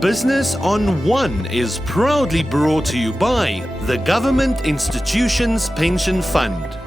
Business on One is proudly brought to you by the Government Institutions Pension Fund.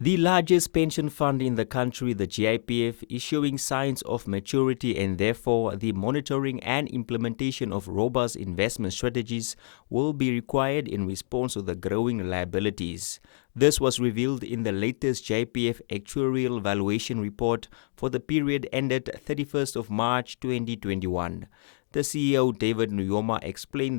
The largest pension fund in the country, the GIPF, is showing signs of maturity, and therefore the monitoring and implementation of robust investment strategies will be required in response to the growing liabilities. This was revealed in the latest GIPF actuarial valuation report for the period ended 31st of March 2021. The CEO, David Nuyoma, explained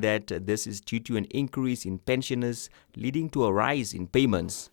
that this is due to an increase in pensioners, leading to a rise in payments.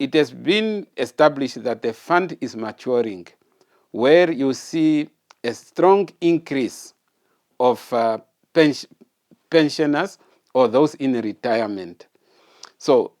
It has been established that the fund is maturing, where you see a strong increase of pensioners or those in retirement. So,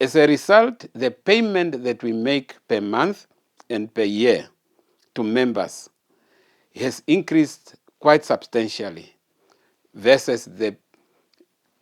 as a result, the payment that we make per month and per year to members has increased quite substantially versus the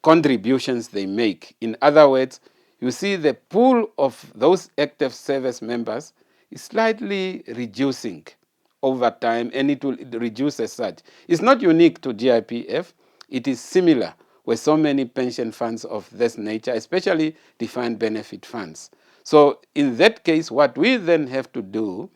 contributions they make. In other words, you see the pool of those active service members is slightly reducing over time, and it will reduce as such. It's not unique to GIPF. It is similar with so many pension funds of this nature, especially defined benefit funds. So in that case, what we then have to do,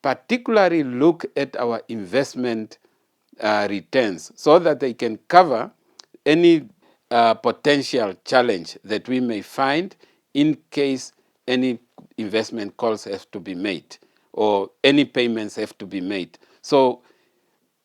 particularly look at our investment returns so that they can cover any potential challenge that we may find in case any investment calls have to be made or any payments have to be made. So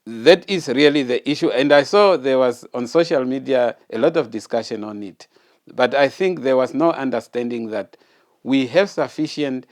that is really the issue. And I saw there was on social media a lot of discussion on it. But I think there was no understanding that we have sufficient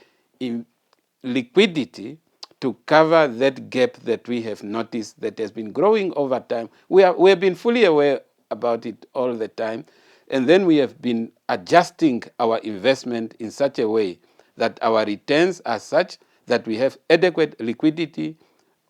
liquidity to cover that gap that we have noticed that has been growing over time. We have been fully aware about it all the time, and then we have been adjusting our investment in such a way that our returns are such that we have adequate liquidity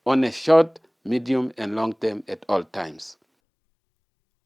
on a short, medium, and long term at all times.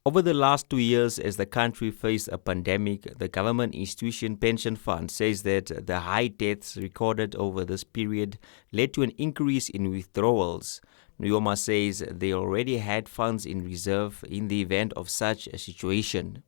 Over the last 2 years, as the country faced a pandemic, the Government Institution Pension Fund says that the high deaths recorded over this period led to an increase in withdrawals. Nuyoma says they already had funds in reserve in the event of such a situation.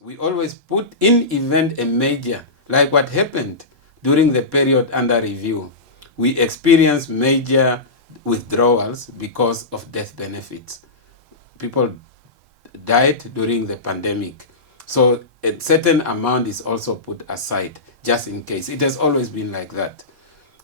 We always put in event a major, like what happened during the period under review. We experienced major withdrawals because of death benefits. People died during the pandemic. So a certain amount is also put aside just in case. It has always been like that.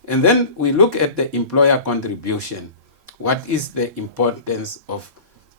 And then we look at the employer contribution. What is the importance of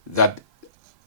that?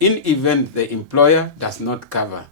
In event the employer does not cover,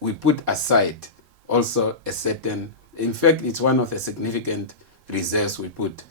we put aside also a certain, in fact, it's one of the significant reserves we put.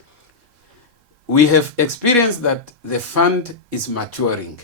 We have experienced that the fund is maturing,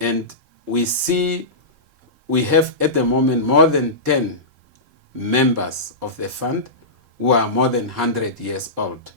and we see we have at the moment more than 10 members of the fund who are more than 100 years old.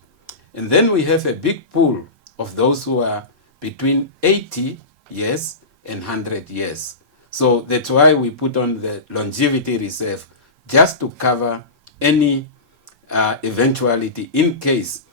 And then we have a big pool of those who are between 80 years and 100 years. So that's why we put on the longevity reserve, just to cover any eventuality in case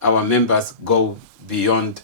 our members go beyond,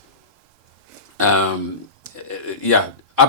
up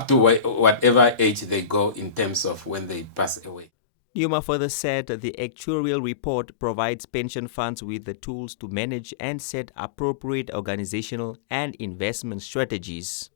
to whatever age they go in terms of when they pass away. Nuyoma further said that the actuarial report provides pension funds with the tools to manage and set appropriate organizational and investment strategies.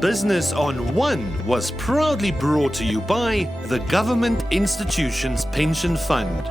Business on One was proudly brought to you by the Government Institutions Pension Fund.